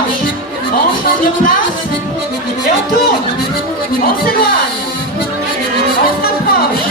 s'approche, on change de place et on tourne, on s'éloigne, on s'approche,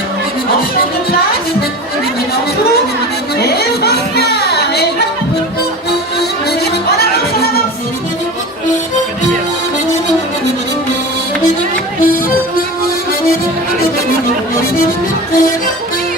on change de place, on tourne et on revient. Et hop. On avance.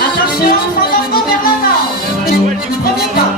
Attention, fandango vers l'avant. Premier pas.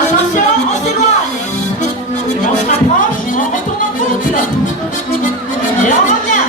Attention, on s'éloigne. On s'approche, on retourne en boucle. Et on revient.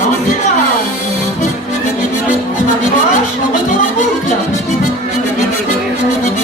On s'éloigne. On s'approche, on retourne en boucle.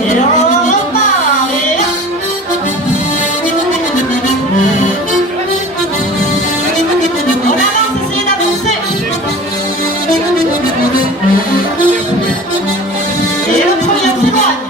Et on repart. Et on avance, essayez d'avancer. Et le premier s'éloigne.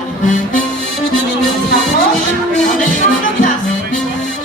On s'approche, on échange de place.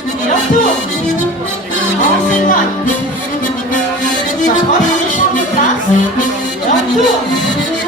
Et on tourne. On s'éloigne. On s'approche, on échange de place. Et on tourne.